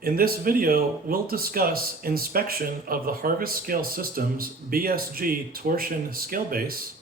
In this video, we'll discuss inspection of the Harvest Scale Systems BSG torsion scale base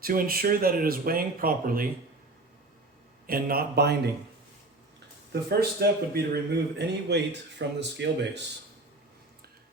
to ensure that it is weighing properly and not binding. The first step would be to remove any weight from the scale base.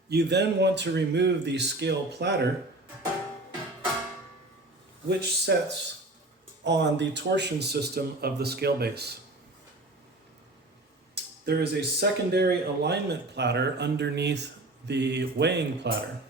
You then want to remove the scale platter, which sets on the torsion system of the scale base. There is a secondary alignment platter underneath the weighing platter.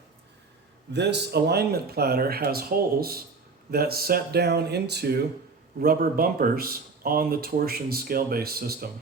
This alignment platter has holes that set down into rubber bumpers on the torsion scale base system.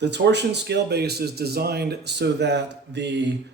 The torsion scale base is designed so that the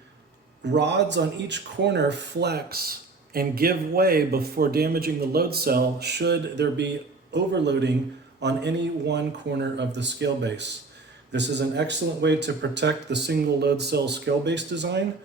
rods on each corner flex and give way before damaging the load cell should there be overloading on any one corner of the scale base. This is an excellent way to protect the single load cell scale base design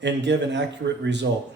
and give an accurate result.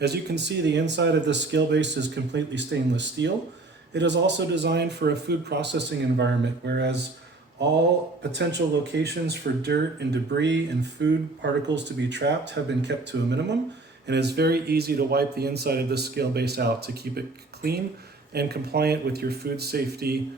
As you can see, the inside of this scale base is completely stainless steel. It is also designed for a food processing environment, whereas all potential locations for dirt and debris and food particles to be trapped have been kept to a minimum, and it's very easy to wipe the inside of this scale base out to keep it clean and compliant with your food safety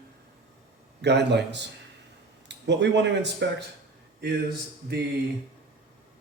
guidelines. What we want to inspect is the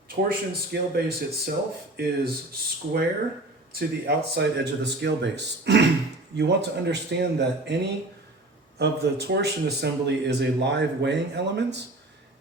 torsion scale base itself is square to the outside edge of the scale base. You want to understand that any of the torsion assembly is a live weighing element,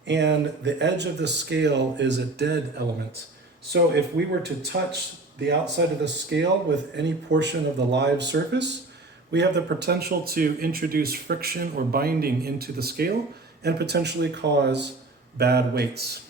and the edge of the scale is a dead element. So if we were to touch the outside of the scale with any portion of the live surface, we have the potential to introduce friction or binding into the scale and potentially cause bad weights.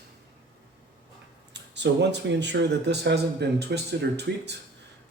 So once we ensure that this hasn't been twisted or tweaked,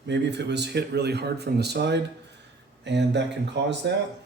maybe if it was hit really hard from the side, and that can cause that.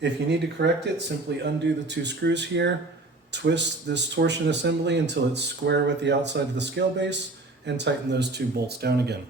If you need to correct it, simply undo the two screws here, twist this torsion assembly until it's square with the outside of the scale base, and tighten those two bolts down again.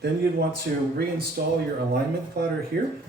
Then you'd want to reinstall your alignment platter here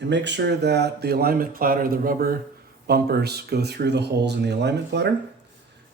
and make sure that the alignment platter, the rubber bumpers, go through the holes in the alignment platter.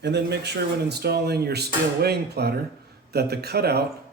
And then make sure when installing your scale weighing platter that the cutout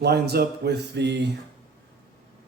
lines up with the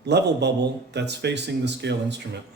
level bubble that's facing the scale instrument.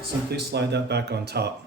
Simply slide that back on top.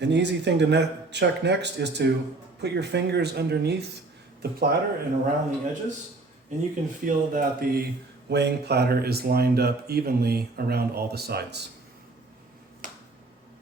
An easy thing to check next is to put your fingers underneath the platter and around the edges, and you can feel that the weighing platter is lined up evenly around all the sides.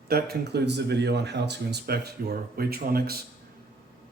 That concludes the video on how to inspect your Weightronics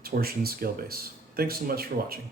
torsion scale base. Thanks so much for watching.